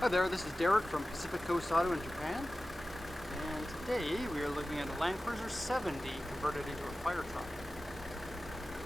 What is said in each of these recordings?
Hi there, this is Derek from Pacific Coast Auto in Japan, and today we are looking at a Land Cruiser 70 converted into a fire truck.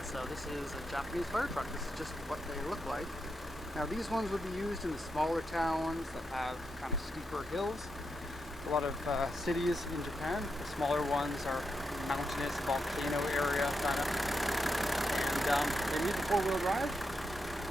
So this is a Japanese fire truck. This is just what they look like. Now these ones would be used in the smaller towns that have kind of steeper hills. A lot of cities in Japan, the smaller ones are mountainous, volcano area kind of, and they need the four-wheel drive.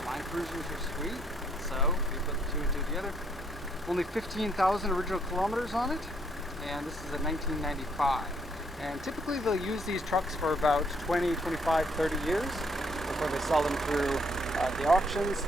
Land Cruisers are sweet. So we put the two and two together. Only 15,000 original kilometers on it, and this is a 1995. And typically they'll use these trucks for about 20, 25, 30 years before they sell them through the auctions.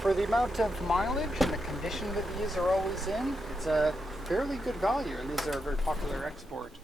For the amount of mileage and the condition that these are always in, it's a fairly good value, and these are a very popular export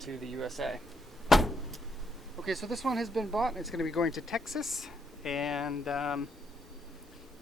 to the USA. Okay, so this one has been bought, and it's going to be going to Texas, and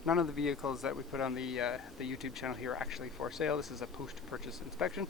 none of the vehicles that we put on the YouTube channel here are actually for sale. This is a post-purchase inspection.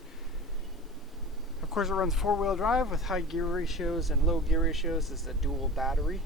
Of course, it runs four-wheel drive with high gear ratios and low gear ratios. This is a dual battery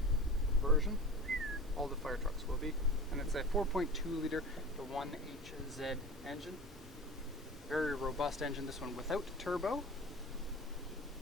version. All the fire trucks will be. And it's a 4.2 liter to 1HZ engine. Very robust engine, this one without turbo.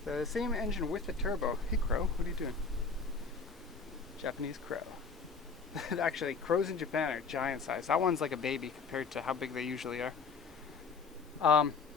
The same engine with the turbo. Hey crow, what are you doing? Japanese crow. Actually, crows in Japan are giant size. That one's like a baby compared to how big they usually are.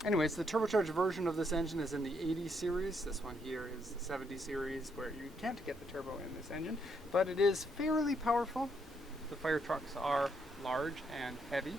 Anyways, the turbocharged version of this engine is in the 80 series. This one here is the 70 series, where you can't get the turbo in this engine, but it is fairly powerful. The fire trucks are large and heavy.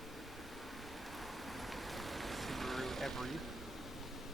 Subaru Every.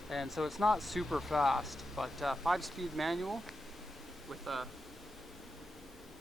And so it's not super fast, but 5-speed manual with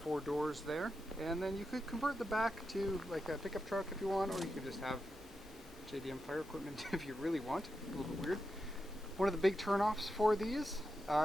4 doors there, and then you could convert the back to like a pickup truck if you want, or you could just have JDM fire equipment if you really want. A little bit weird. One of the big turn-offs for these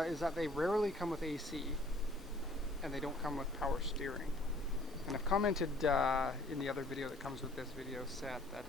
is that they rarely come with AC, and they don't come with power steering. And I've commented in the other video that comes with this video set that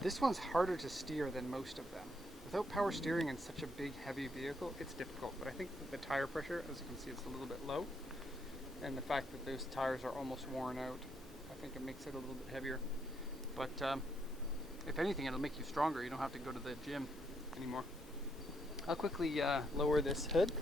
this one's harder to steer than most of them. Without power steering in such a big, heavy vehicle, it's difficult, but I think that the tire pressure, as you can see, it's a little bit low. And the fact that those tires are almost worn out, I think it makes it a little bit heavier. But if anything, it'll make you stronger. You don't have to go to the gym anymore. I'll quickly lower this hood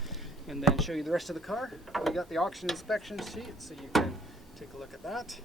and then show you the rest of the car. We got the auction inspection sheet, so you can take a look at that.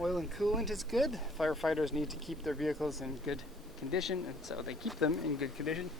Oil and coolant is good. Firefighters need to keep their vehicles in good condition, and so they keep them in good condition.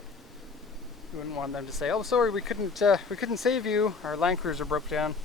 You wouldn't want them to say, "Oh, sorry, we couldn't save you. Our Land Cruiser broke down."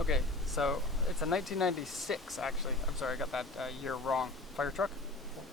Okay, so it's a 1996 actually. I'm sorry, I got that year wrong. Fire truck,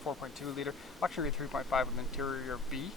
4.2 liter, auction rate 3.5 with interior B,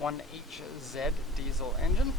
1HZ diesel engine,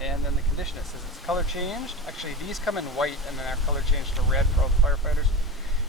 and then the condition, it says it's color changed. Actually, these come in white and then are color changed to red for all the firefighters.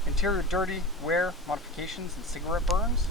Interior dirty, wear, modifications, and cigarette burns.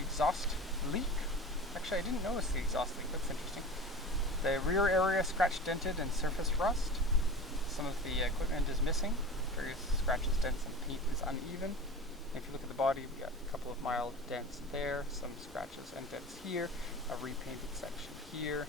Exhaust leak. Actually, I didn't notice the exhaust leak. That's interesting. The rear area scratch dented and surface rust. Some of the equipment is missing. Various scratches, dents, and paint is uneven. If you look at the body, we got a couple of mild dents there, some scratches and dents here, a repainted section here,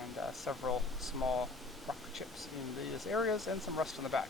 and several small rock chips in these areas, and some rust on the back.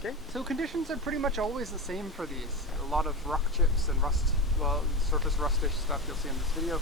Okay, so conditions are pretty much always the same for these. A lot of rock chips and rust, well, surface rustish stuff you'll see in this video.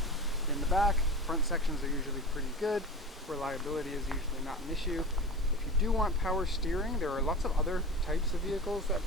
In the back, front sections are usually pretty good. Reliability is usually not an issue. If you do want power steering, there are lots of other types of vehicles that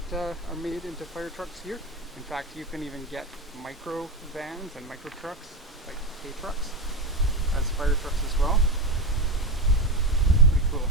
are made into fire trucks here. In fact, you can even get micro vans and micro trucks, like K-trucks, as fire trucks as well. Pretty cool.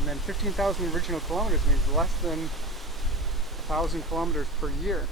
And then 15,000 original kilometers means less than 1,000 kilometers per year.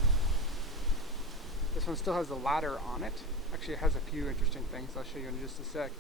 This one still has a ladder on it. Actually, it has a few interesting things I'll show you in just a sec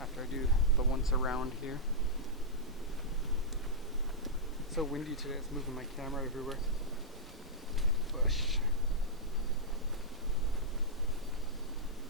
after I do the once around here. It's so windy today, it's moving my camera everywhere. Bush.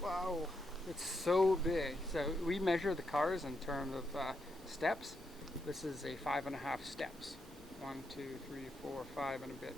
Wow, it's so big. So we measure the cars in terms of steps. This is a 5.5 steps. 1, 2, 3, 4, 5 and a bit.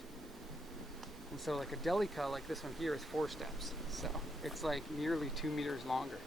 And so like a Delica like this one here is 4 steps. So it's like nearly 2 meters longer.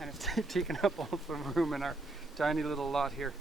and it's taken up all the room in our tiny little lot here.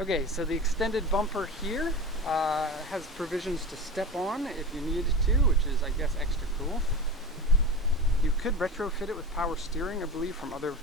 Okay, so the extended bumper here has provisions to step on if you needed to, which is, I guess, extra cool. You could retrofit it with power steering, I believe, from other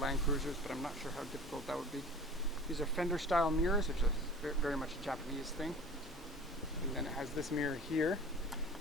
Land Cruisers, but I'm not sure how difficult that would be. These are fender style mirrors, which is very much a Japanese thing. And then it has this mirror here.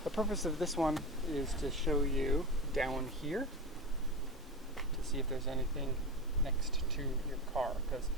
The purpose of this one is to show you down here to see if there's anything next to your car, because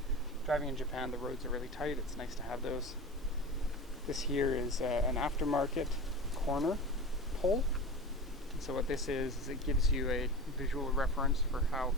driving in Japan the roads are really tight. It's nice to have those. This here is an Aftermarket corner pole. And so what this is it gives you a visual reference for how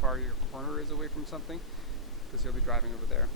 far your corner is away from something, because you'll be driving over there.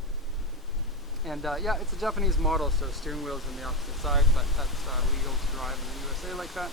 And yeah, it's a Japanese model, so steering wheel's on the opposite side, but that's legal to drive in the USA like that.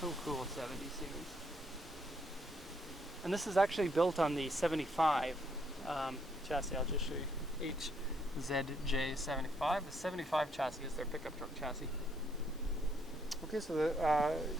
So cool, 70 series. And this is actually built on the 75 chassis. I'll just show you. HZJ75. The 75 chassis is their pickup truck chassis. Okay, so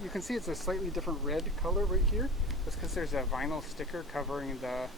you can see it's a slightly different red color right here. That's because there's a vinyl sticker covering the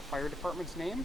fire department's name.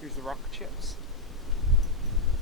Here's the rock chips.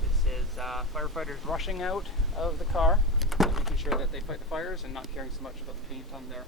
This is firefighters rushing out of the car, making sure that they fight the fires and not caring so much about the paint on their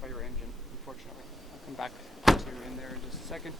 fire engine, unfortunately. I'll come back to in there in just a second.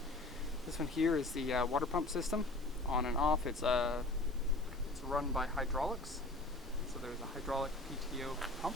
This one here is the water pump system, on and off. It's run by hydraulics, and so there's a hydraulic PTO pump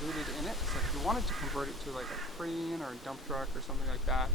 included in it. So if you wanted to convert it to like a crane or a dump truck or something like that,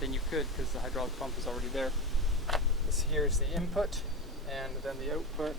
then you could, because the hydraulic pump is already there. This here is the input, and then the output.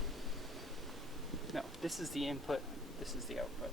No, this is the input, this is the output.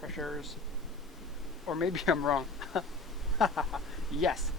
Pressures, or maybe I'm wrong. Yes,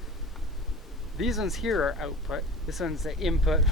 these ones here are output. This one's the input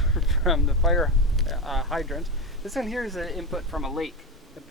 from the fire hydrant. This one here is the input from a lake.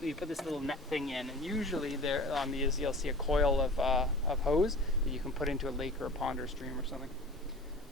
You put this little net thing in, and usually there on these you'll see a coil of hose that you can put into a lake or a pond or a stream or something.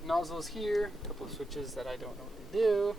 Nozzles here, a couple of switches that I don't know what they do.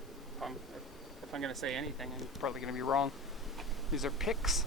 If I'm going to say anything, I'm probably going to be wrong. These are picks.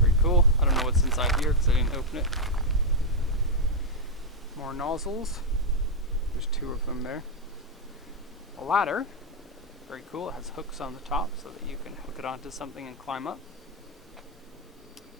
Very cool. I don't know what's inside here because I didn't open it. More nozzles. There's two of them there. A ladder. Very cool. It has hooks on the top so that you can hook it onto something and climb up.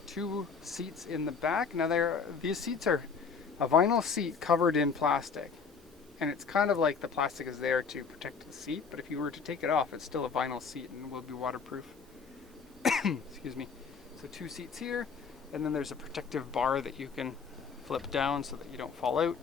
Two seats in the back. Now these seats are a vinyl seat covered in plastic. And it's kind of like the plastic is there to protect the seat, but if you were to take it off, it's still a vinyl seat and will be waterproof. Excuse me. So two seats here, and then there's a protective bar that you can flip down so that you don't fall out.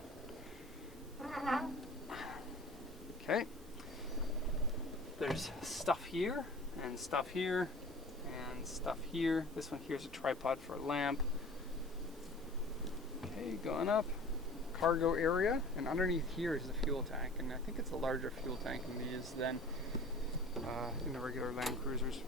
Okay. There's stuff here, and stuff here, and stuff here. This one here is a tripod for a lamp. Okay, going up. Cargo area, and underneath here is the fuel tank, and I think it's a larger fuel tank in these than in the regular Land Cruisers.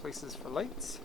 Places for lights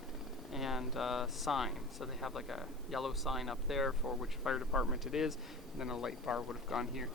and sign. So they have like a yellow sign up there for which fire department it is, and then a light bar would have gone here.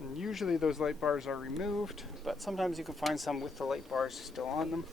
And usually those light bars are removed, but sometimes you can find some with the light bars still on them,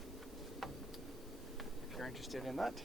if you're interested in that.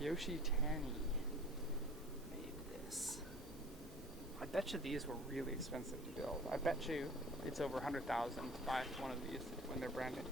Yoshi Tani. I bet you these were really expensive to build. I bet you it's over $100,000 to buy one of these when they're branded.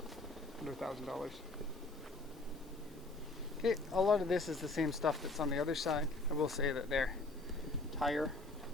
$100,000. Okay, a lot of this is the same stuff that's on the other side. I will say that they're tire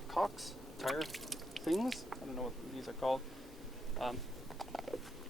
cocks, tire things. I don't know what these are called.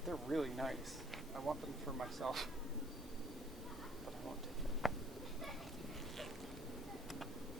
They're really nice. I want them for myself, but I won't take them.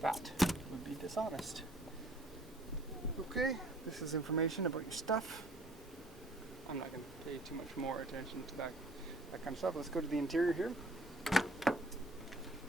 That would be dishonest. Okay, this is information about your stuff. I'm not going to pay too much more attention to that kind of stuff. Let's go to the interior here.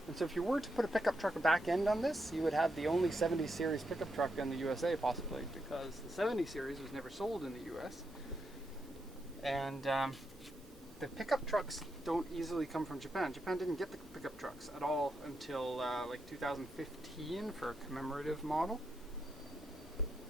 And so if you were to put a pickup truck back end on this, you would have the only 70 series pickup truck in the USA possibly, because the 70 series was never sold in the US. And the pickup trucks don't easily come from Japan. Japan didn't get the pickup trucks at all until like 2015 for a commemorative model.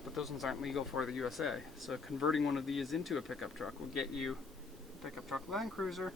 But those ones aren't legal for the USA. So converting one of these into a pickup truck will get you a pickup truck Land Cruiser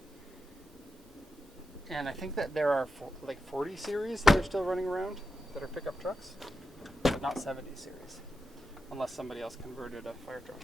And I think that there are like 40 series that are still running around that are pickup trucks, but not 70 series, unless somebody else converted a fire truck.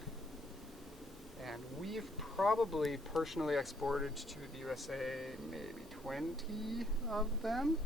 And we've probably personally exported to the USA maybe 20 of them,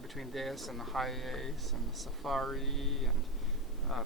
between this and the Hiace and the Safari and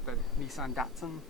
the Nissan Datsun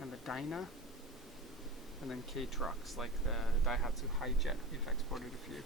and the Dyna, and then K trucks like the Daihatsu Hijet. We've exported a few.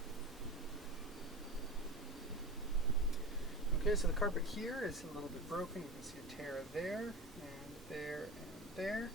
Okay, so the carpet here is a little bit broken. You can see a tear there and there and there.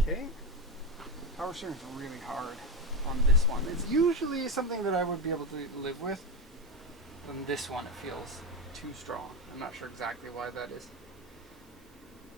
Okay, power steering is really hard on this one. It's usually something that I would be able to live with. On this one, it feels too strong. I'm not sure exactly why that is.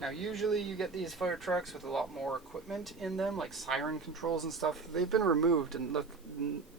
Now, usually you get these fire trucks with a lot more equipment in them, like siren controls and stuff. They've been removed, and look,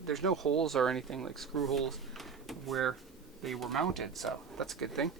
there's no holes or anything like screw holes where they were mounted, so that's a good thing.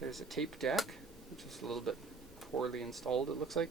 There's a tape deck, which is a little bit poorly installed, it looks like.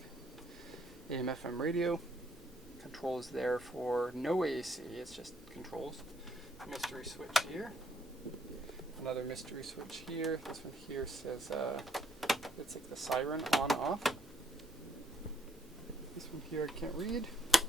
AM/FM radio. Controls there for no AC, it's just controls. Mystery switch here. Another mystery switch here. This one here says it's like the siren on off. This one here I can't read. I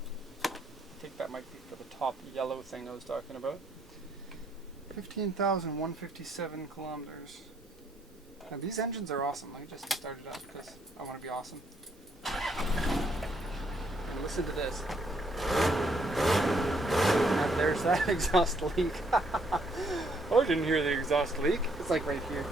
think that might be for the top yellow thing I was talking about. 15,157 kilometers. Now these engines are awesome. Let me just start it up because I want to be awesome. And listen to this. And there's that exhaust leak. Oh, I didn't hear the exhaust leak. It's like right here.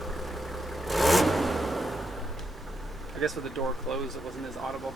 I guess with the door closed it wasn't as audible.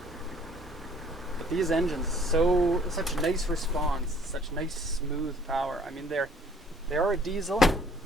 But these engines, such nice response, such nice smooth power. I mean, they are a diesel,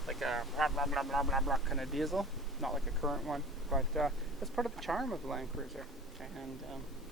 like a blah blah blah blah blah blah kind of diesel, not like a current one. But that's part of the charm of the Land Cruiser, and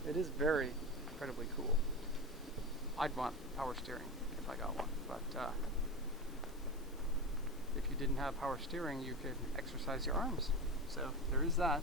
it is very incredibly cool. I'd want power steering if I got one, but if you didn't have power steering, you could exercise your arms. So there is that.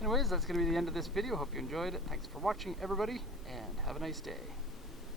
Anyways, that's going to be the end of this video. Hope you enjoyed it. Thanks for watching, everybody, and have a nice day.